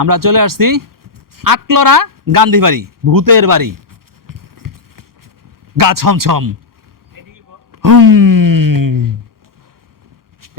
আমরা চলে আসছি আটলরা গান্ধী বাড়ি, ভূতের বাড়ি। গা ছমছম,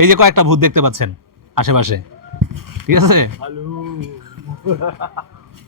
এই যে কয়েকটা ভূত দেখতে পাচ্ছেন আশেপাশে, ঠিক আছে?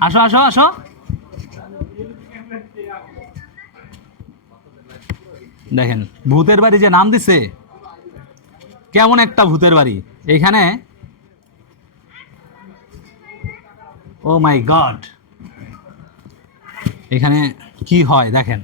আসো আসো আসো। দেখেন ভূতের বাড়ি যে নাম দিছে, কেমন একটা ভূতের বাড়ি এখানে। ও মাই গড, এখানে কি হয় দেখেন।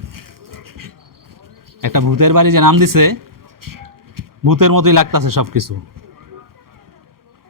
একটা ভূতের বাড়ি যে নাম দিছে, ভূতের মতোই লাগতেছে সবকিছু।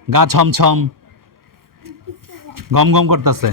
গা ছমছম, গম গম করতেছে।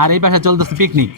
আর এই পাশে চলতেছে পিকনিক,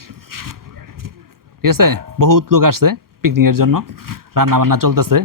ঠিক আছে? বহুত লোক আসছে পিকনিকের জন্য, রান্না বান্না চলতেছে।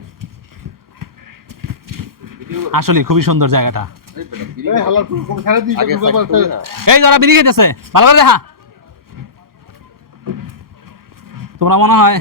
আসলে খুবই সুন্দর জায়গাটা। এই যারা বিড়ি খেতেছে ভালো করে দেখা, তোমরা মনে হয়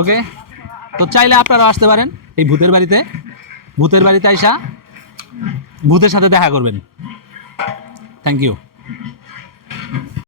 ওকে। তো চাইলে আপনারা আসতে পারেন এই ভূতের বাড়িতে। ভূতের বাড়িতে আইসা ভূতের সাথে দেখা করবেন। Thank you.